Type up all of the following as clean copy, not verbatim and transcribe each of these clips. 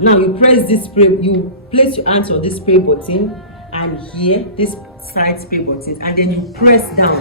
Now you press this spray, you place your hands on this spray button and here this side spray button, and then you press down.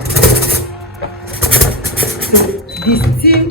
So the steam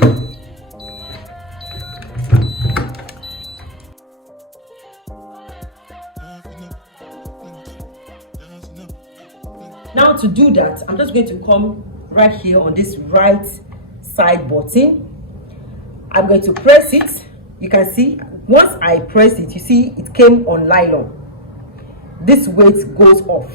now to do that, I'm just going to come right here on this right side button. I'm going to press it. You can see once I press it, you see it came on nylon. This weight goes off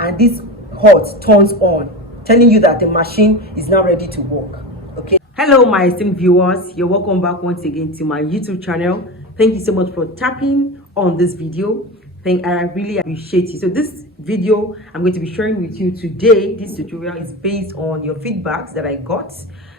and this hot turns on, telling you that the machine is now ready to work. Okay, hello my esteemed viewers, you're welcome back once again to my YouTube channel. Thank you so much for tapping on this video. I really appreciate it. So this video I'm going to be sharing with you today, this tutorial is based on your feedbacks that I got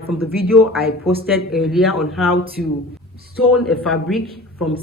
from the video I posted earlier on how to stone a fabric from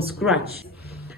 scratch.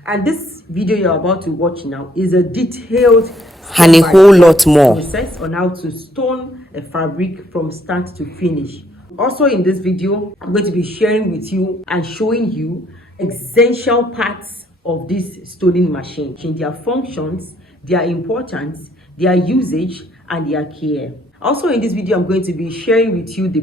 And this video you're about to watch now is a detailed and a whole lot more process on how to stone a fabric from start to finish. Also in this video, I'm going to be sharing with you and showing you essential parts of this stoning machine, their functions, their importance, their usage, and their care. Also in this video, I'm going to be sharing with you the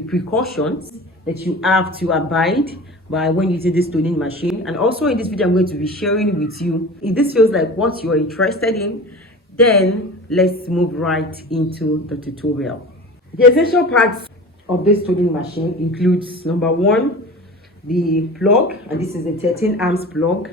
precautions that you have to abide by when using this stoning machine. And also in this video, I'm going to be sharing with you, if this feels like what you're interested in, then let's move right into the tutorial. The essential parts of this stoning machine includes number one, the plug, and this is a 13 amps plug.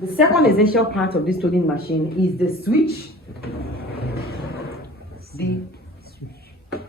The second essential part of this stoning machine is the switch,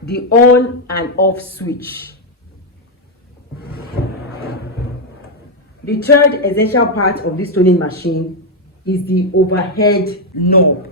the on and off switch. The third essential part of this stoning machine is the overhead knob,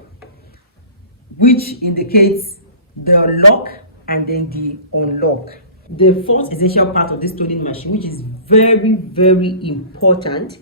which indicates the lock and then the unlock. The fourth essential part of this stoning machine, which is very, very important,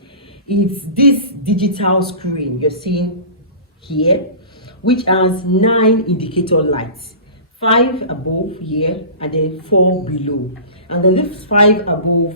is this digital screen you're seeing here, which has 9 indicator lights, 5 above here and then 4 below. And then this 5 above,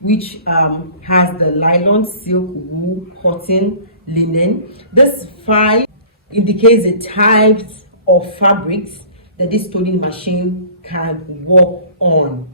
which has the nylon, silk, wool, cotton, linen. This 5 indicates the types of fabrics that this stoning machine can work on.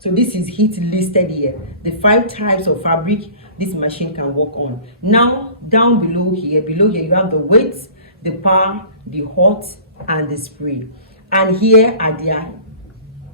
So this is heat listed here, the 5 types of fabric this machine can work on. Now down below here you have the weight, the power, the hot, and the spray. And here are their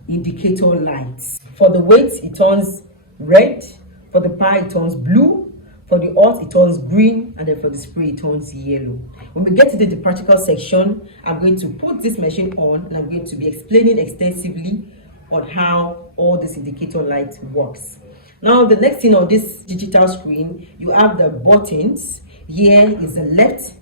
indicator lights. For the weight it turns red, for the power it turns blue, for the hot it turns green, and then for the spray it turns yellow. When we get to the practical section, I'm going to put this machine on and I'm going to be explaining extensively on how all this indicator light works. Now the next thing on this digital screen, you have the buttons. Here is the left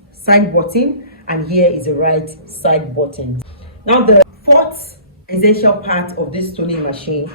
side button and here is the right side button. Now the fourth essential part of this stoning machine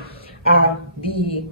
are the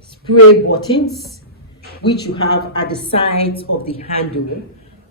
spray buttons, which you have at the sides of the handle,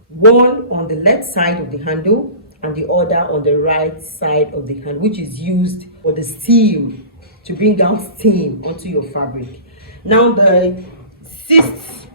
one on the left side of the handle and the other on the right side of the handle, which is used for the steam, to bring out steam onto your fabric. Now the sixth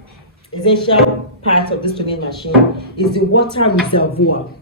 essential part of this stoning machine is the water reservoir.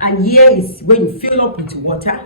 And here is when you fill up with water,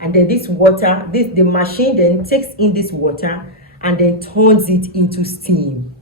and then this water, the machine then takes in this water and then turns it into steam.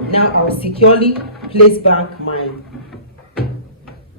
Now I'll securely place back my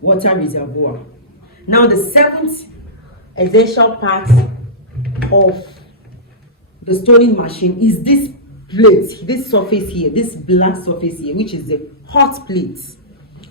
water reservoir. Now the seventh essential part of the stoning machine is this plate, this surface here, this black surface here, which is the hot plate.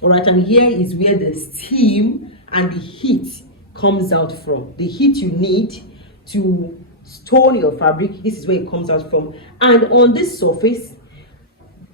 All right, and here is where the steam and the heat comes out from. The heat you need to stone your fabric, this is where it comes out from. And on this surface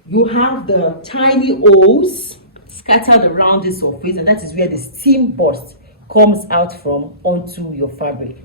you have the tiny holes scattered around the surface, and that is where the steam burst comes out from onto your fabric.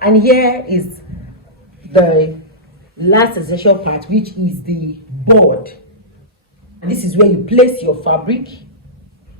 And here is the last essential part, which is the board, and this is where you place your fabric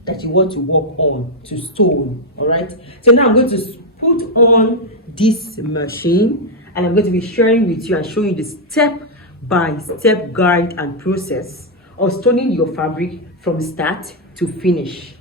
that you want to work on to stone. All right, so now I'm going to put on this machine and I'm going to be sharing with you and showing you the step by step guide and process of stoning your fabric from start to finish.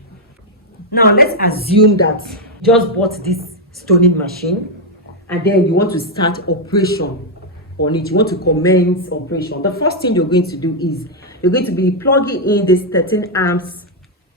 Now let's assume that you just bought this stoning machine and then you want to start operation on it. You want to commence operation. The first thing you're going to do is you're going to be plugging in this 13 amps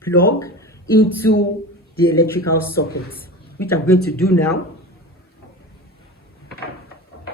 plug into the electrical socket, which I'm going to do now.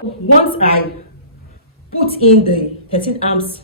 Once I put in the 13 amps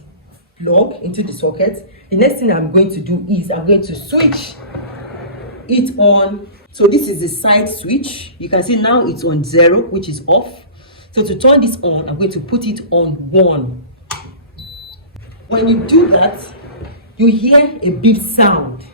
plug into the socket, the next thing I'm going to do is I'm going to switch it on. So this is the side switch. You can see now it's on 0, which is off. So to turn this on, I'm going to put it on 1. When you do that, you hear a beep sound.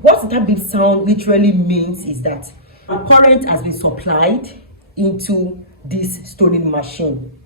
What that beep sound literally means is that a current has been supplied into this stoning machine.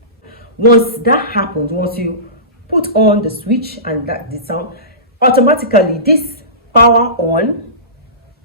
Once that happens, once you put on the switch and the sound, automatically this power on,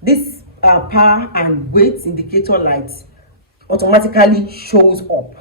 this power and weight indicator light automatically shows up.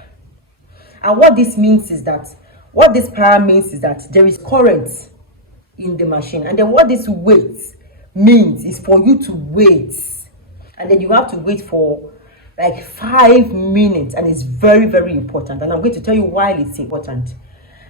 And what this means is that, what this power means is that there is current in the machine. And then what this weight means is for you to wait. And then you have to wait for like 5 minutes. And it's very, very important. And I'm going to tell you why it's important.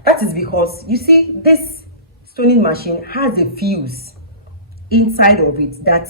That is because, you see, this stoning machine has a fuse inside of it that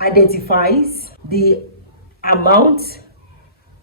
identifies the amount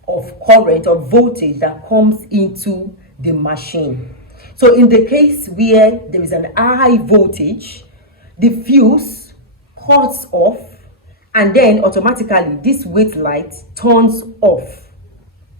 of current or voltage that comes into the machine. So in the case where there is an high voltage, the fuse cuts off, and then automatically this wait light turns off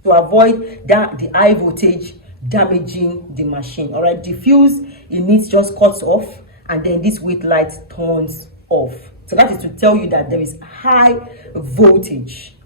to avoid that the high voltage damaging the machine. All right, the fuse in it just cuts off, and then this wait light turns off. So that is to tell you that there is high voltage.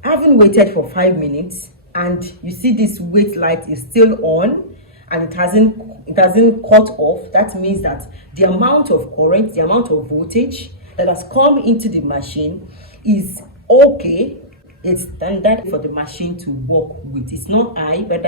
Having waited for 5 minutes, and you see this wait light is still on and it hasn't cut off, that means that the amount of current, the amount of voltage that has come into the machine is okay. It's standard for the machine to work with. It's not high, but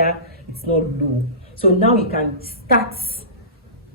it's not low. So now you can start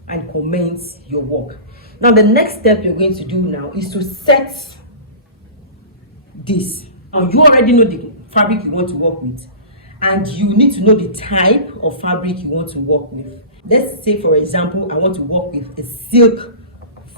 and commence your work. Now the next step you're going to do now is to set this. Now you already know the fabric you want to work with, and you need to know the type of fabric you want to work with. Let's say, for example, I want to work with a silk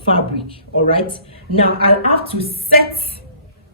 fabric. All right, now I'll have to set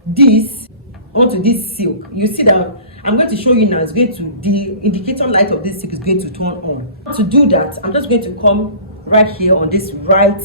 this onto this silk. You see that I'm going to show you now. It's going to, the indicator light of this silk is going to turn on. To do that, I'm just going to come right here on this right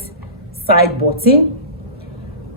side button.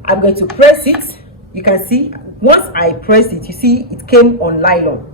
I'm going to press it. You can see once I press it, you see it came on nylon.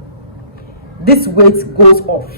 This weight goes off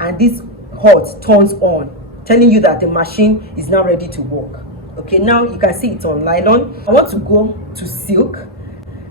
and this hot turns on, telling you that the machine is now ready to work. Okay, now you can see it's on nylon. I want to go to silk.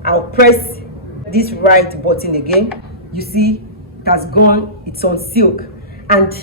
I'll press this right button again. You see it has gone, it's on silk. And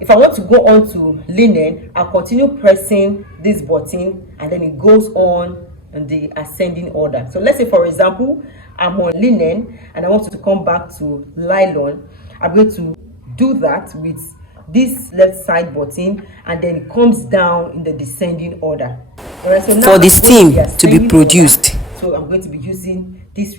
if I want to go on to linen, I'll continue pressing this button, and then it goes on in the ascending order. So let's say, for example, I'm on linen and I want to come back to nylon. I'm going to do that with this left side button, and then it comes down in the descending order. All right, so now For the steam to be produced. So I'm going to be using this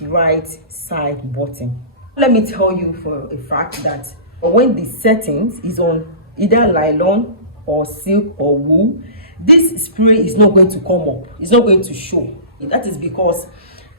right side button. Let me tell you for a fact that when the settings is on either nylon or silk or wool, this spray is not going to come up. It's not going to show. That is because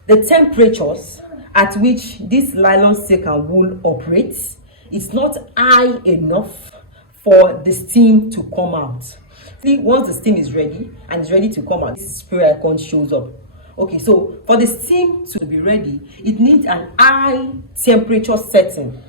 the temperatures at which this nylon, silk and wool operates is not high enough for the steam to come out. See, once the steam is ready and it's ready to come out, this spray icon shows up. Okay, so for the steam to be ready, it needs an high temperature setting,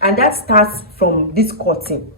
and that starts from this cotton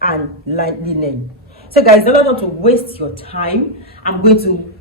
and linen. So guys, in order not to waste your time, I'm going to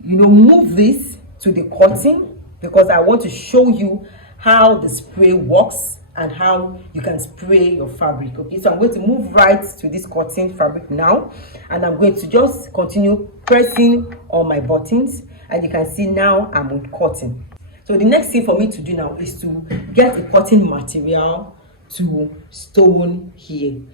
move this to the cotton, because I want to show you how the spray works and how you can spray your fabric. Okay, so I'm going to move right to this cotton fabric now, and I'm going to just continue pressing on my buttons, and you can see now I'm on cotton. So the next thing for me to do now is to get a cotton material to stone here.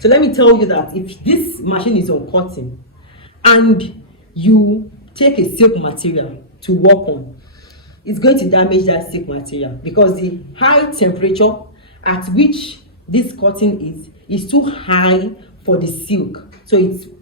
So let me tell you that if this machine is on cotton and you take a silk material to work on, it's going to damage that silk material because the high temperature at which this cotton is too high for the silk. So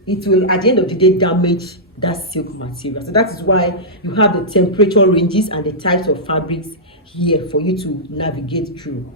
it will at the end of the day damage that silk material. So that is why you have the temperature ranges and the types of fabrics here for you to navigate through.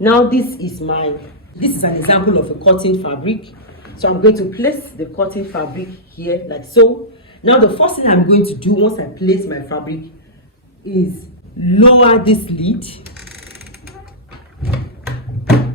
Now this is an example of a cotton fabric. So I'm going to place the cotton fabric here like so. Now the first thing I'm going to do once I place my fabric is lower this lid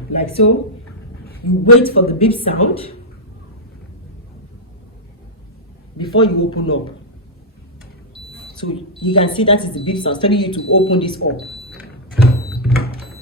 like so. You wait for the beep sound before you open up. So you can see that is the beep sound telling you to open this up.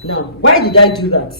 Now why did I do that?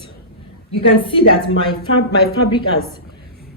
You can see that my fabric has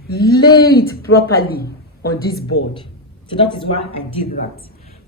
laid properly on this board. So that is why I did that,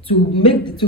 to make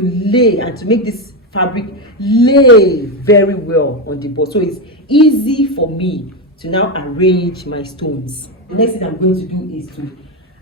this fabric lay very well on the board. So it's easy for me to now arrange my stones. The next thing I'm going to do is to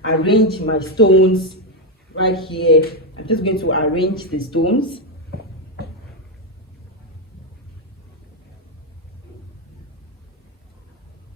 arrange my stones right here. I'm just going to arrange the stones.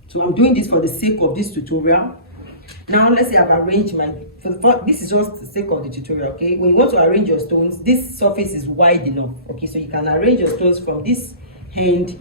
So I'm doing this for the sake of this tutorial. Now let's say I've arranged this is just the sake of the tutorial, okay? When you want to arrange your stones, this surface is wide enough, okay? So you can arrange your stones from this end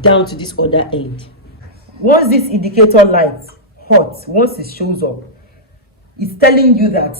down to this other end. Once this indicator light hot, once it shows up, it's telling you that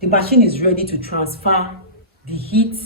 the machine is ready to transfer the heat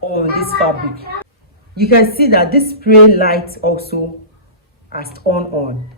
on this fabric. You can see that this spray light also has turned on,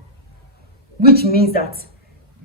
which means that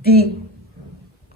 the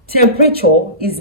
temperature is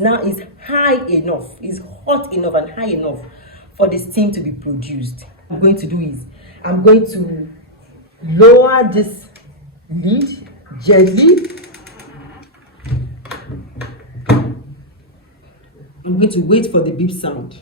high enough, is hot enough and high enough for the steam to be produced. What I'm going to do is I'm going to lower this lid gently. I'm going to wait for the beep sound.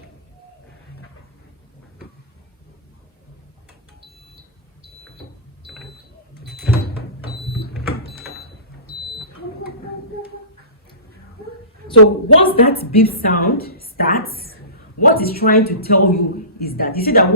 So once that beep sound starts, what it's trying to tell you is that you see that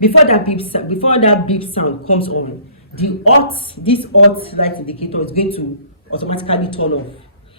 before that beep sound comes on, this hot light indicator is going to automatically turn off.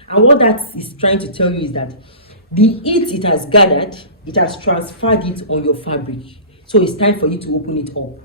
And what that is trying to tell you is that the heat it has gathered, it has transferred it on your fabric. So it's time for you to open it up.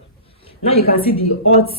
Now you can see the hot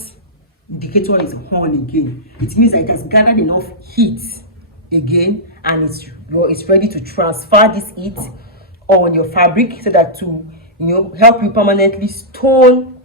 indicator is on again. It means that it has gathered enough heat again, and it's ready to transfer this heat on your fabric so that to help you permanently stone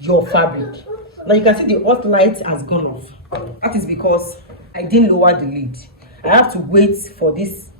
your fabric. Now you can see the hot light has gone off. That is because I didn't lower the lid. I have to wait for this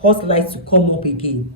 hot light to come up again.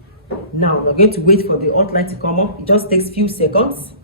Now we're going to wait for the hot light to come up. It just takes few seconds.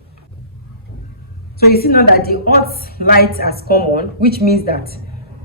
So you see now that the hot light has come on, which means that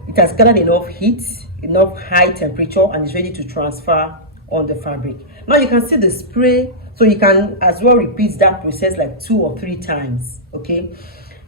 it has gathered enough heat, enough high temperature, and is ready to transfer on the fabric. Now you can see the spray, so you can as well repeat that process like 2 or 3 times, okay?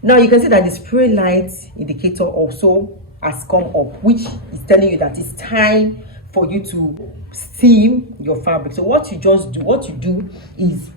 Now you can see that the spray light indicator also has come up, which is telling you that it's time for you to steam your fabric. So what you do is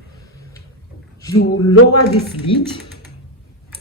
you lower this lid.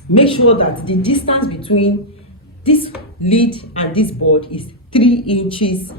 Make sure that the distance between this lid and this board is 3 inches.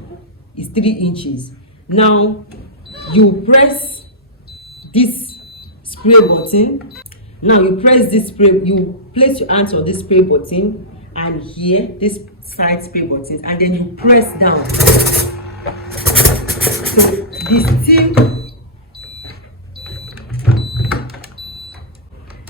Now you press this spray button. Now you press this spray, you place your hands on this spray button and here this side spray button, and then you press down. So the steam.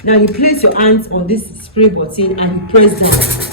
Now you place your hands on this spray button and you press down.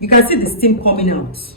You can see the steam coming out. So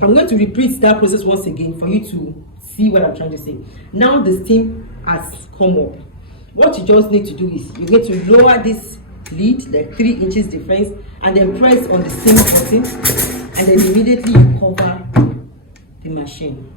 I'm going to repeat that process once again for you to see what I'm trying to say. Now the steam has come up. What you just need to do is you're going to lower this lid, like 3 inches difference, and then press on the steam button, and then immediately you cover the machine.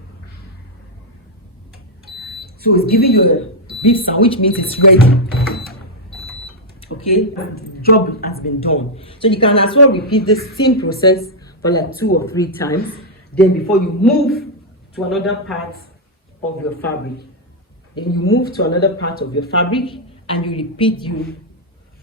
So it's giving you beep sound, which means it's ready. Okay, the job has been done. So you can as well repeat this same process for like 2 or 3 times, then before you move to another part of your fabric. Then you move to another part of your fabric and you repeat, you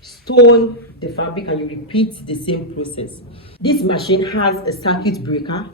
stone the fabric and you repeat the same process. This machine has a circuit breaker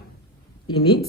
in it,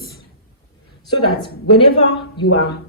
so that whenever you are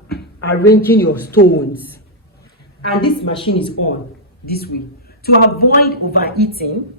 arranging your stones and this machine is on this way, to avoid overheating,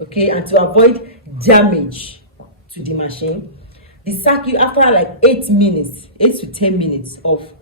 okay, and to avoid damage to the machine, the circuit, after like 8 to 10 minutes of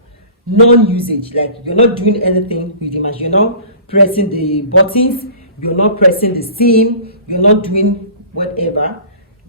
non-usage, like you're not doing anything with the machine, you're not pressing the buttons, you're not pressing the seam, you're not doing whatever,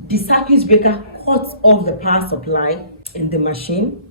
the circuit breaker cuts off the power supply in the machine.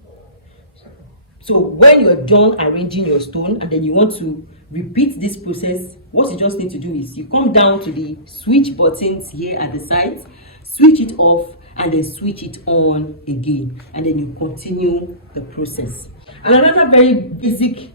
So when you're done arranging your stone and then you want to repeat this process, what you just need to do is you come down to the switch buttons here at the sides, switch it off and then switch it on again, and then you continue the process. And another very basic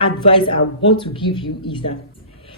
advice I want to give you is that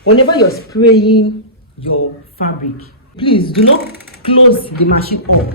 whenever you're spraying your fabric, please do not close the machine up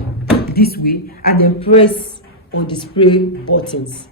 this way and then press on the spray buttons.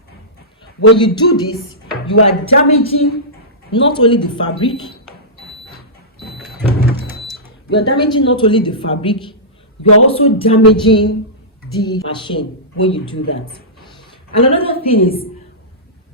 When you do this, you are damaging not only the fabric, you are also damaging the machine when you do that. And another thing is,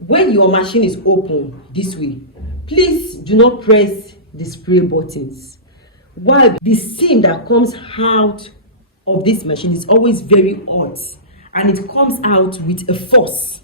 when your machine is open this way, please do not press the spray buttons. While the seam that comes out of this machine is always very hot and it comes out with a force.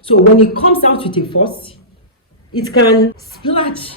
So when it comes out with a force, it can splash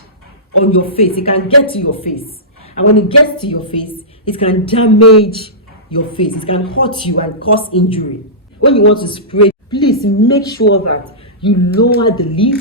on your face, it can get to your face. And when it gets to your face, it can damage your face, it can hurt you and cause injury. When you want to spray, please make sure that you lower the lid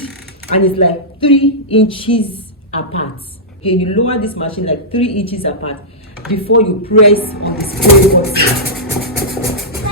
and it's like 3 inches apart. Okay, you lower this machine like 3 inches apart before you press on the spray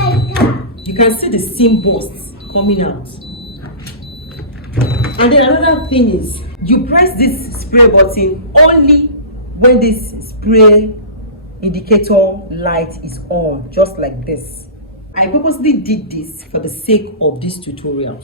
button. You can see the seam bursts coming out. And then another thing is, you press this spray button only when this spray indicator light is on, just like this. I purposely did this for the sake of this tutorial.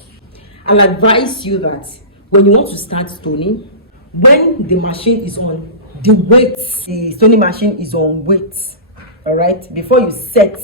I'll advise you that when you want to start stoning, when the machine is on the weight, the stoning machine is on weight, all right, before you set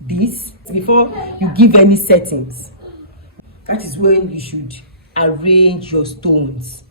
this, before you give any settings, that is when you should arrange your stones,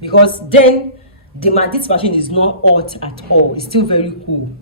because then this machine is not hot at all, it's still very cool.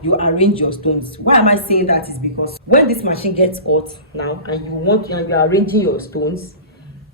You arrange your stones. Why am I saying that? Is because when this machine gets hot now and you're arranging your stones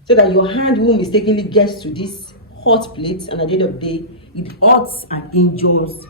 so that your hand won't mistakenly get to this hot plate, and at the end of the day it hurts and injures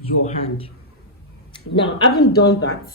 your hand. Now, having done that,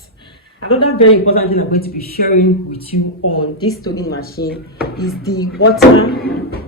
another very important thing I'm going to be sharing with you on this stoning machine is the water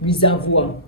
reservoir.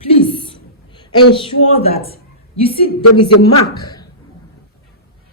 Please ensure that you see there is a mark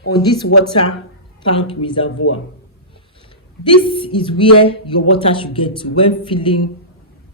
on this water tank reservoir. This is where your water should get to when filling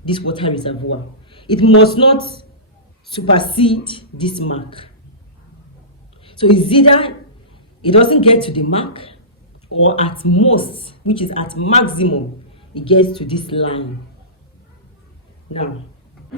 this water reservoir. It must not supersede this mark. So it's either it doesn't get to the mark, or at most, which is at maximum, it gets to this line. Now,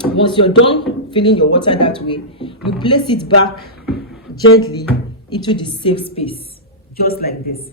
once you're done filling your water that way, you place it back gently into the safe space, just like this.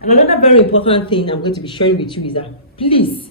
And another very important thing I'm going to be sharing with you is that, please,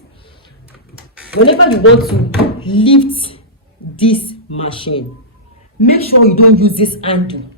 whenever you want to lift this machine, make sure you don't use this handle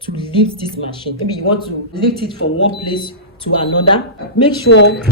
to lift this machine. Maybe you want to lift it from one place to another. Make sure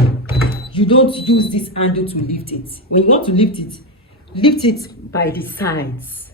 you don't use this handle to lift it. When you want to lift it by the sides.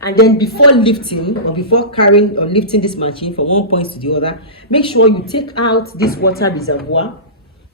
And then before lifting, or before carrying or lifting this machine from one point to the other, make sure you take out this water reservoir,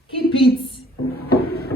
keep it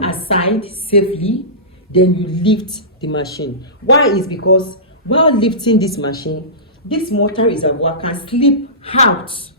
aside safely, then you lift the machine. Why? Is because while lifting this machine, this water reservoir can slip out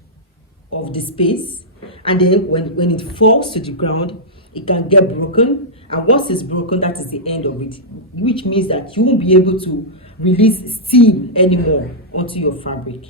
of the space, and then when it falls to the ground, it can get broken, and once it's broken, that is the end of it, which means that you won't be able to release steam anymore onto your fabric.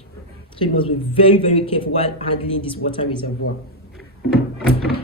So you must be very, very careful while handling this water reservoir.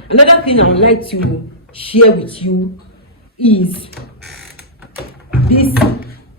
Another thing I would like to share with you is this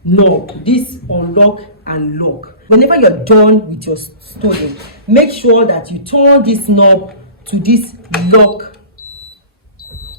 knob, this unlock and lock. Whenever you're done with your stoning, make sure that you turn this knob to this lock.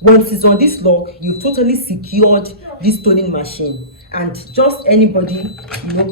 Once it's on this lock, you've totally secured this stoning machine, and just anybody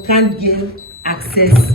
can gain access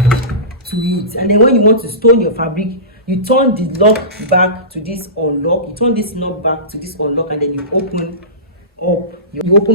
to it. And then when you want to stone your fabric, you turn the lock back to this unlock, you turn this knob back to this unlock, and then you open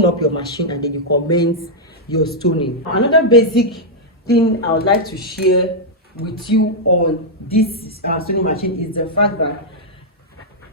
up your machine, and then you commence your stoning. Another basic thing I would like to share with you on this stoning machine is the fact that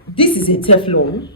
this is a Teflon.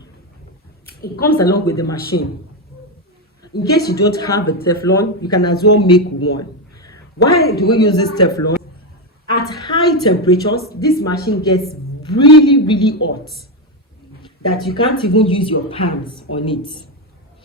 It comes along with the machine. In case you don't have a Teflon, you can as well make one. Why do we use this Teflon? At high temperatures, this machine gets really, really hot that you can't even use your hands on it.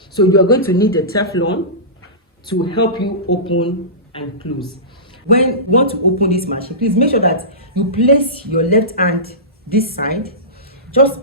So you are going to need a Teflon to help you open and close. When you want to open this machine, please make sure that you place your left hand this side, just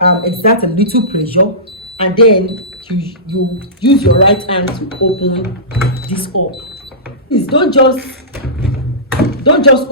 exert a little pressure, and then you use your right hand to open this up. Please don't just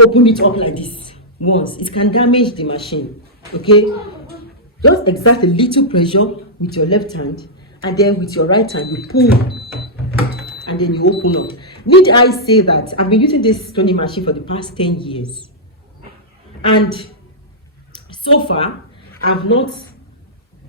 open it up like this once. It can damage the machine. Okay, just exert a little pressure with your left hand, and then with your right hand you pull, and then you open up. Need I say that I've been using this stoning machine for the past 10 years, and so far I've not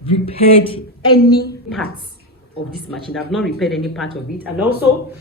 repaired any parts of this machine. I've not repaired any part of it, and also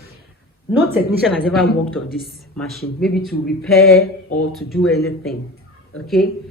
no technician has ever worked on this machine, maybe to repair or to do anything. Okay,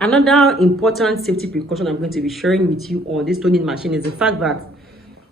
another important safety precaution I'm going to be sharing with you on this stoning machine is the fact that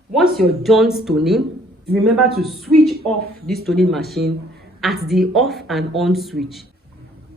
once you're done stoning, remember to switch off this stoning machine at the off and on switch.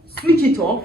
Switch it off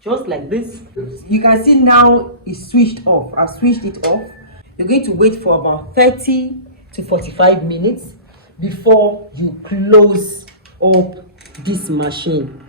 just like this. You can see now it's switched off. I've switched it off. You're going to wait for about 30 to 45 minutes before you close up this machine.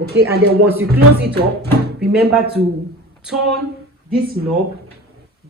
Okay, and then once you close it up, remember to turn this knob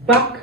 back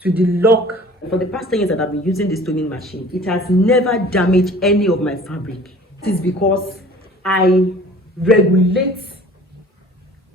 to the lock. For the past 10 years that I've been using this stoning machine, it has never damaged any of my fabric. It is because I regulate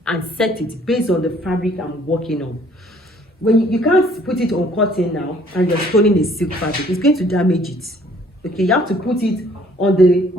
and set it based on the fabric I'm working on. When you can't put it on cotton now and you're stoning a silk fabric, it's going to damage it. Okay, you have to put it on the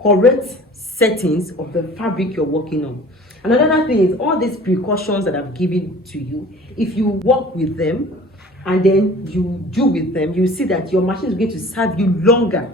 correct settings of the fabric you're working on. And another thing is all these precautions that I've given to you, if you work with them and then you do with them, you see that your machine is going to serve you longer,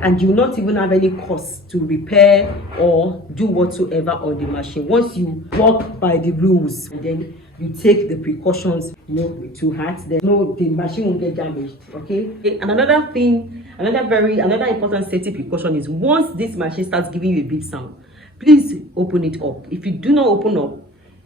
and you will not even have any cost to repair or do whatsoever on the machine. Once you work by the rules and then you take the precautions to heart, then the machine won't get damaged. Okay. And another thing, another important safety precaution is once this machine starts giving you a beep sound, please open it up. If you do not open up,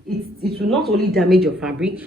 it will not only damage your fabric,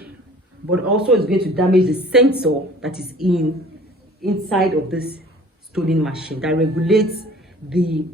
but also it's going to damage the sensor that is inside of this stoning machine that regulates the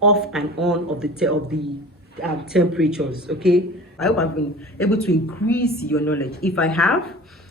off and on of the temperatures. Okay, I hope I've been able to increase your knowledge. If I have,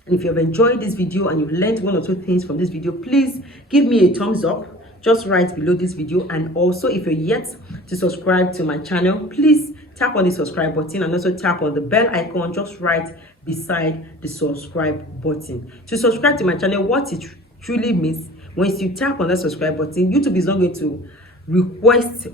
and if you have enjoyed this video and you've learned one or two things from this video, please give me a thumbs up just right below this video. And also, if you're yet to subscribe to my channel, please tap on the subscribe button and also tap on the bell icon just right beside the subscribe button. To subscribe to my channel, what it truly means, once you tap on that subscribe button, YouTube is not going to request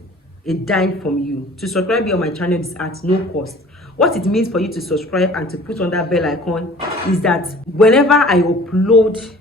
a dime from you. To subscribe on my channel is at no cost. What it means for you to subscribe and to put on that bell icon is that whenever I upload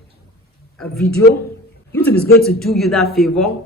a video, YouTube is going to do you that favor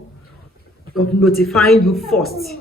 of notifying you first.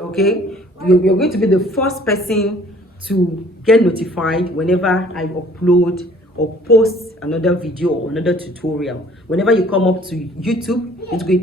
Okay, you're going to be the first person to get notified whenever I upload or post another video or another tutorial. Whenever you come up to YouTube,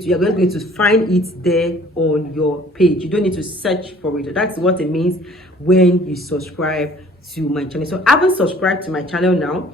you're going to find it there on your page. You don't need to search for it. That's what it means when you subscribe to my channel. So haven't subscribed to my channel now,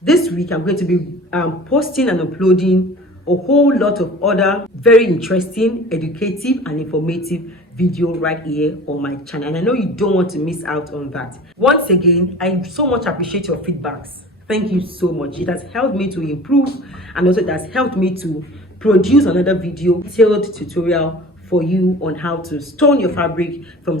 this week I'm going to be posting and uploading a whole lot of other very interesting, educative and informative video right here on my channel, and I know you don't want to miss out on that. Once again, I so much appreciate your feedbacks. Thank you so much. It has helped me to improve, and also it has helped me to produce another video, detailed tutorial for you on how to stone your fabric from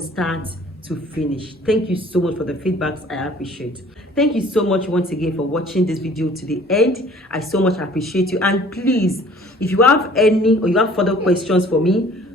start to finish. Thank you so much for the feedbacks. I appreciate. Thank you so much once again for watching this video to the end. I so much appreciate you, and please, if you have any or you have further questions for me,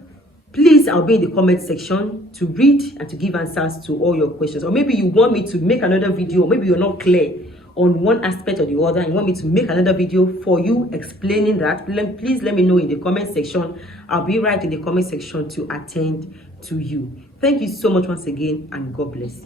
please, I'll be in the comment section to read and to give answers to all your questions. Or maybe you want me to make another video, or maybe you're not clear on one aspect or the other and you want me to make another video for you explaining that, please let me know in the comment section. I'll be right in the comment section to attend to you. Thank you so much once again, and God bless.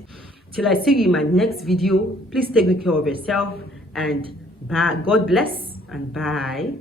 Till I see you in my next video, please take good care of yourself, and bye. God bless, and bye.